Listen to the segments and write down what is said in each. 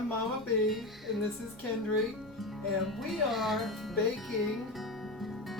I'm Mama B, and this is Kendry, and we are baking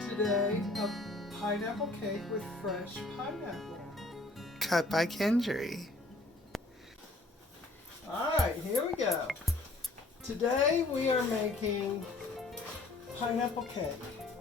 today a pineapple cake with fresh pineapple. Cut by Kendry. Alright, here we go. Today we are making pineapple cake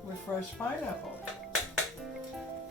with fresh pineapple.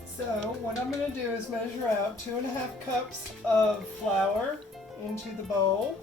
So what I'm going to do is measure out 2.5 cups of flour into the bowl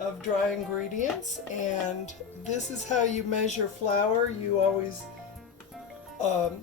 of dry ingredients, and this is how you measure flour. You always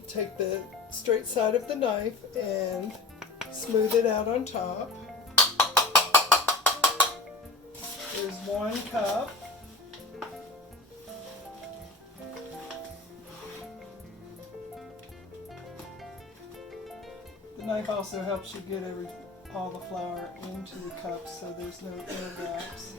take the straight side of the knife and smooth it out on top. There's 1 cup. The knife also helps you get all the flour into the cups so there's no air gaps.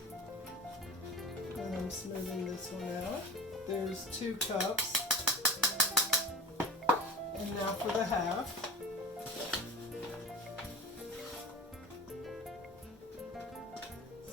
And I'm smoothing this one out. There's 2 cups. And now for the half.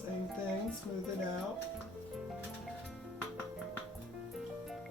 Same thing, smooth it out.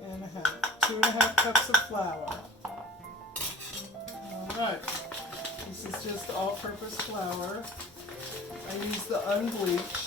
And a half. 2.5 cups of flour. Alright. This is just all-purpose flour. I use the unbleached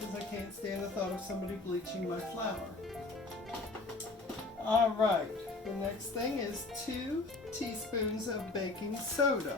because I can't stand the thought of somebody bleaching my flour. Alright, the next thing is 2 teaspoons of baking soda.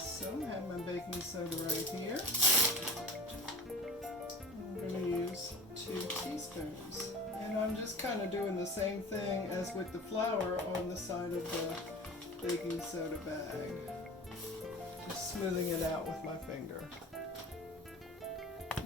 So I have my baking soda right here. I'm going to use 2 teaspoons. And I'm just kind of doing the same thing as with the flour on the side of the baking soda bag. Just smoothing it out with my finger.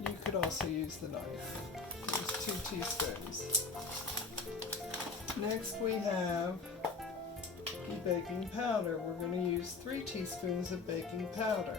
You could also use the knife. Just 2 teaspoons. Next we have the baking powder. We're going to use 3 teaspoons of baking powder.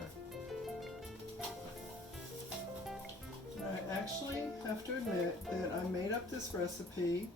I actually have to admit that I made up this recipe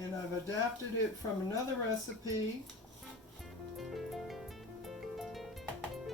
and I've adapted it from another recipe.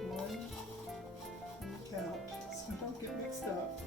1, let me count so I don't get mixed up.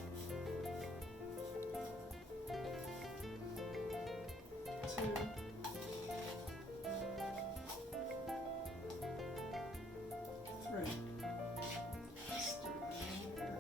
2, 3. Stir it in here.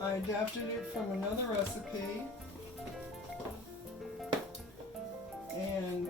I adapted it from another recipe, and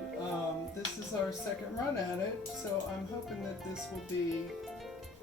this is our second run at it, so I'm hoping that this will be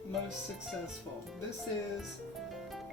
most successful. This is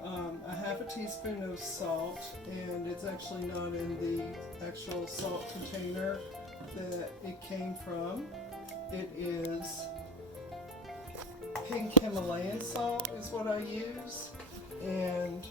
a 1/2 teaspoon of salt, and it's actually not in the actual salt container that it came from. It is pink Himalayan salt is what I use, and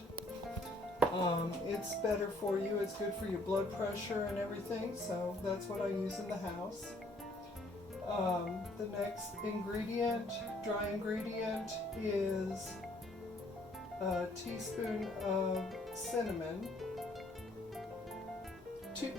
it's better for you. It's good for your blood pressure and everything, so that's what I use in the house. The next ingredient, dry ingredient, is a teaspoon of cinnamon. 2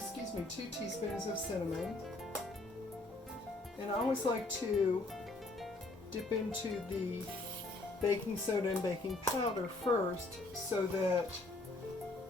teaspoons of cinnamon. And I always like to dip into the baking soda and baking powder first so that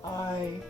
I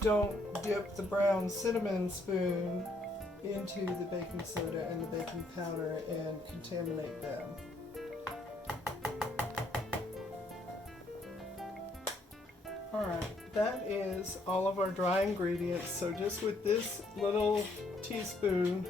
don't dip the brown cinnamon spoon into the baking soda and the baking powder and contaminate them. Alright, that is all of our dry ingredients. So just with this little teaspoon,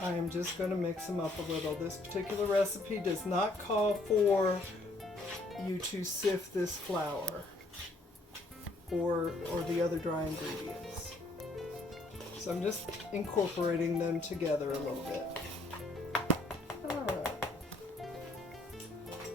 I am just going to mix them up a little. This particular recipe does not call for you to sift this flour or the other dry ingredients. So I'm just incorporating them together a little bit. Alright.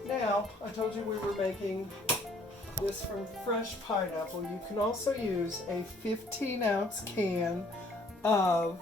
Now, I told you we were making this from fresh pineapple. You can also use a 15-ounce can of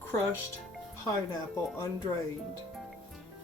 crushed pineapple undrained.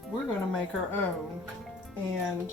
We're going to make our own, and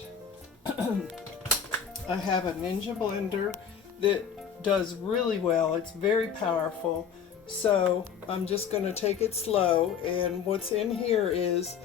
I have a Ninja blender that does really well. It's very powerful, So I'm just going to take it slow, and what's in here is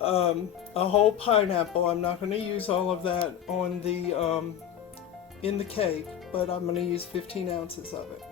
a whole pineapple. I'm not going to use all of that on the in the cake, but I'm going to use 15 ounces of it.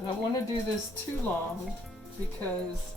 I don't want to do this too long because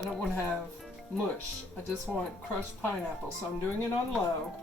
I don't want to have mush. I just want crushed pineapple, so I'm doing it on low.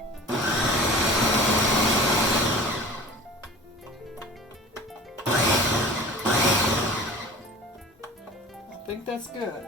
I think that's good.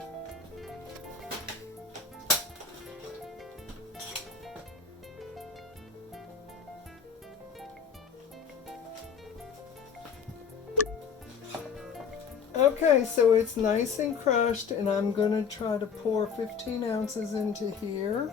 Okay, so it's nice and crushed, and I'm going to try to pour 15 ounces into here,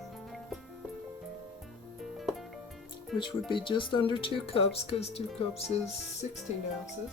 which would be just under 2 cups because 2 cups is 16 ounces.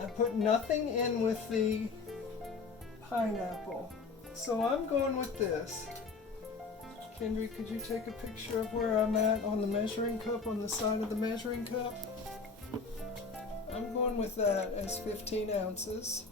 I put nothing in with the pineapple, so I'm going with this. Kendry, could you take a picture of where I'm at on the measuring cup, on the side of the measuring cup? I'm going with that as 15 ounces.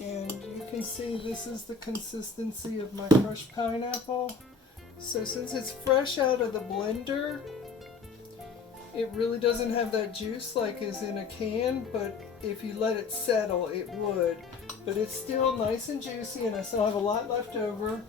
And you can see this is the consistency of my crushed pineapple. So since it's fresh out of the blender, it really doesn't have that juice like is in a can, but if you let it settle, it would. But it's still nice and juicy, and I still have a lot left over.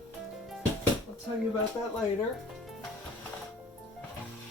I'll tell you about that later.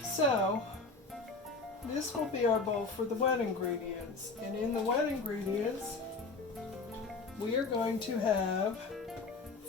So, this will be our bowl for the wet ingredients. And in the wet ingredients, we are going to have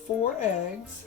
4 eggs,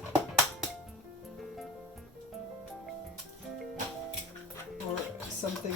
or something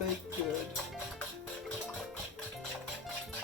baked good.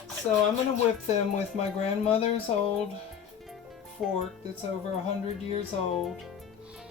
So I'm going to whip them with my grandmother's old fork that's over 100 years old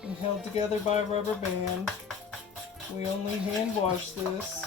and held together by a rubber band. We only hand wash this,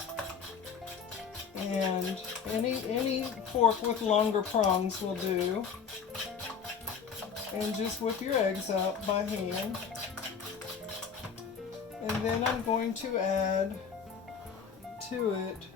and any fork with longer prongs will do. And just whip your eggs up by hand. And then I'm going to add to it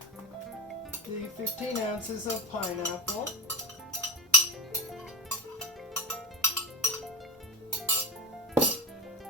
the 15 ounces of pineapple.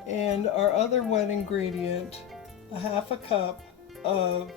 And our other wet ingredient, a half a cup of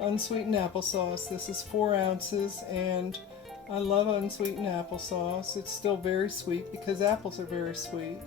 unsweetened applesauce. This is 4 ounces, and I love unsweetened applesauce. It's still very sweet because apples are very sweet.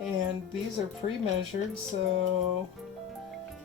And these are pre-measured, so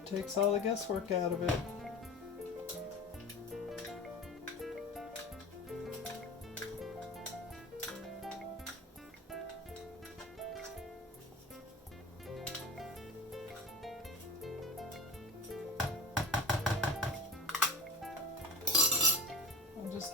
it takes all the guesswork out of it.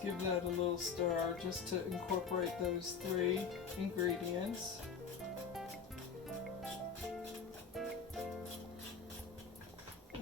Give that a little stir just to incorporate those 3 ingredients.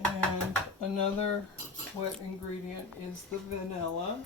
And another wet ingredient is the vanilla.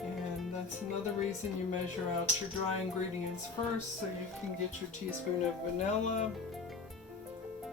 And that's another reason you measure out your dry ingredients first, so you can get your teaspoon of vanilla.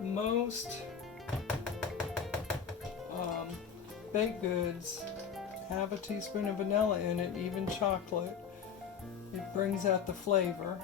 Most baked goods have a teaspoon of vanilla in it, even chocolate. It brings out the flavor.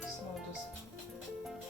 So I'll just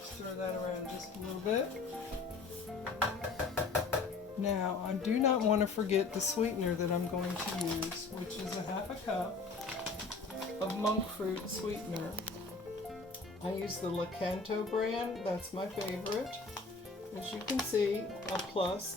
stir that around just a little bit. Now, I do not want to forget the sweetener that I'm going to use, which is a half a cup of monk fruit sweetener. I use the Lakanto brand. That's my favorite. As you can see, a plus,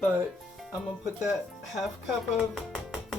but I'm going to put that half cup of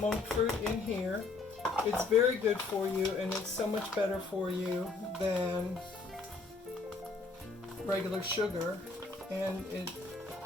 monk fruit in here. It's very good for you, and it's so much better for you than regular sugar. And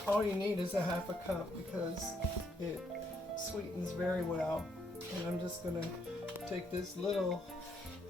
all you need is a half a cup because it sweetens very well. And I'm just going to take this little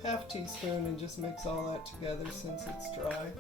half teaspoon and just mix all that together since it's dry.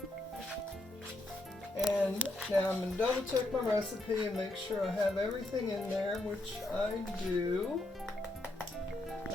And now I'm going to double check my recipe and make sure I have everything in there, which I do.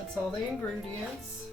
That's all the ingredients.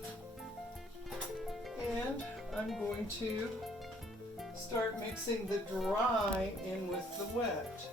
And I'm going to start mixing the dry in with the wet.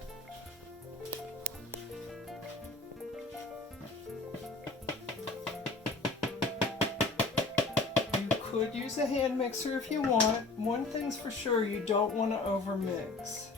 You could use a hand mixer if you want. One thing's for sure, you don't want to over mix.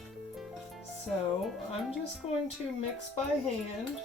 So I'm just going to mix by hand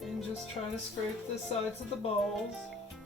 and just try to scrape the sides of the bowls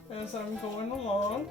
as I'm going along.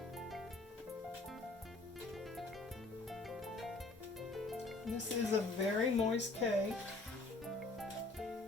This is a very moist cake,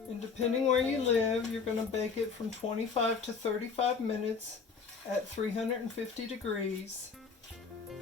and depending where you live, you're going to bake it from 25 to 35 minutes at 350 degrees.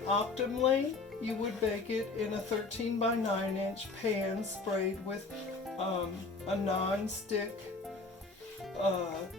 Optimally, you would bake it in a 13 by 9 inch pan sprayed with a non-stick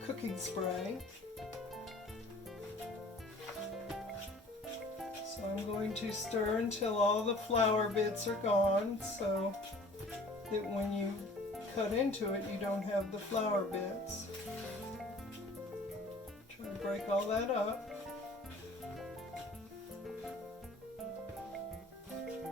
cooking spray. So I'm going to stir until all the flour bits are gone, so that when you cut into it you don't have the flour bits. Try to break all that up.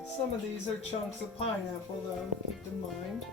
Some of these are chunks of pineapple though, keep in mind.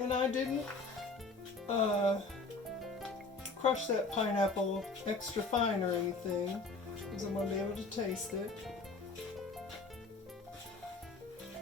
And I didn't crush that pineapple extra fine or anything, because I want to be able to taste it.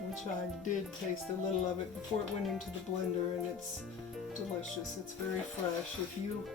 Which I did taste a little of it before it went into the blender, and it's delicious. It's very fresh. If you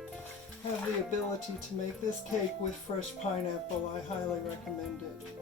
have the ability to make this cake with fresh pineapple, I highly recommend it.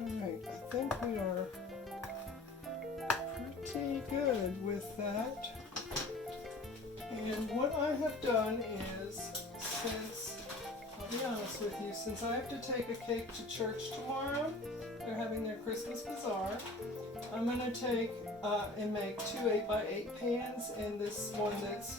Alright, I think we are pretty good with that. And what I have done is, I'll be honest with you, since I have to take a cake to church tomorrow, they're having their Christmas bazaar, I'm going to take and make two 8x8 pans, and this one that's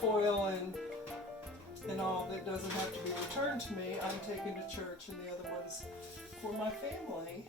foil and all that doesn't have to be returned to me, I'm taking to church, and the other one's for my family.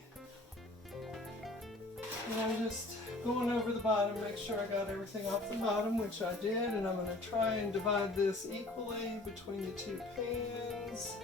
And I'm just going over the bottom, make sure I got everything off the bottom, which I did, and I'm going to try and divide this equally between the two pans,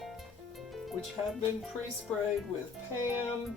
which have been pre-sprayed with Pam.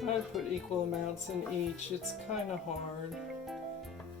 Try to put equal amounts in each. It's kind of hard.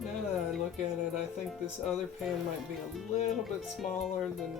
Now that I look at it, I think this other pan might be a little bit smaller than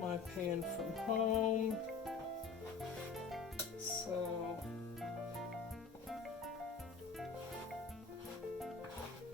my pan from home. So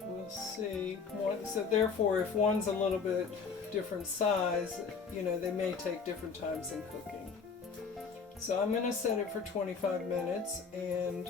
we'll see. So therefore, if one's a little bit different size, you know, they may take different times in cooking. So I'm going to set it for 25 minutes, and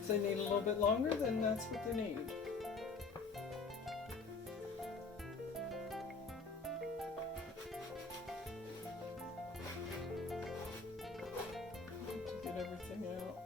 if they need a little bit longer, then that's what they need. To get everything out.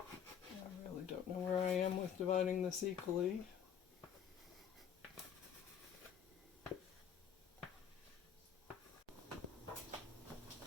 I really don't know where I am with dividing this equally.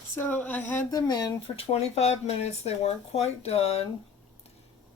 So I had them in for 25 minutes. They weren't quite done.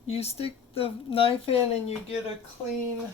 You stick the knife in and you get a clean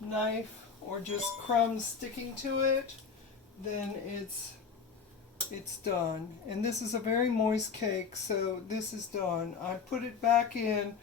knife or just crumbs sticking to it, then it's done. And this is a very moist cake, so this is done. I put it back in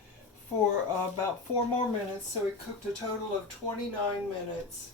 for about 4 more minutes, so it cooked a total of 29 minutes,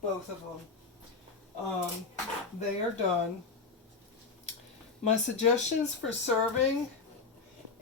both of them. They are done. My suggestions for serving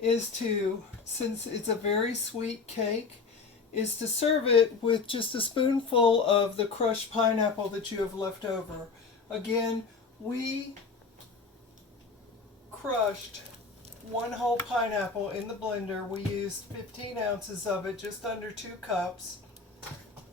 is to, since it's a very sweet cake, is to serve it with just a spoonful of the crushed pineapple that you have left over. Again, we crushed 1 whole pineapple in the blender. We used 15 ounces of it, just under 2 cups.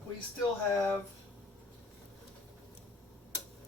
We still have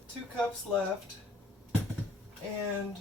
2 cups left. And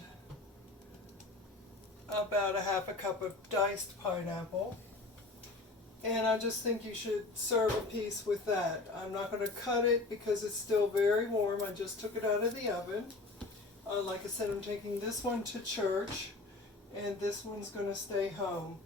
about a half a cup of diced pineapple. And I just think you should serve a piece with that. I'm not going to cut it because it's still very warm. I just took it out of the oven. Like I said, I'm taking this one to church, and this one's going to stay home.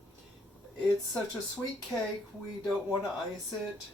It's such a sweet cake, we don't want to ice it.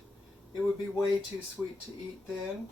It would be way too sweet to eat then.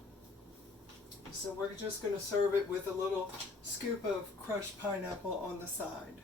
So we're just going to serve it with a little scoop of crushed pineapple on the side.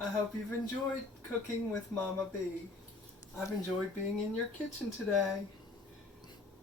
I hope you've enjoyed cooking with MamaB. I've enjoyed being in your kitchen today.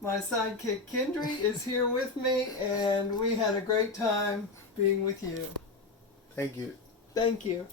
My sidekick Kendry is here with me, and we had a great time being with you. Thank you. Thank you.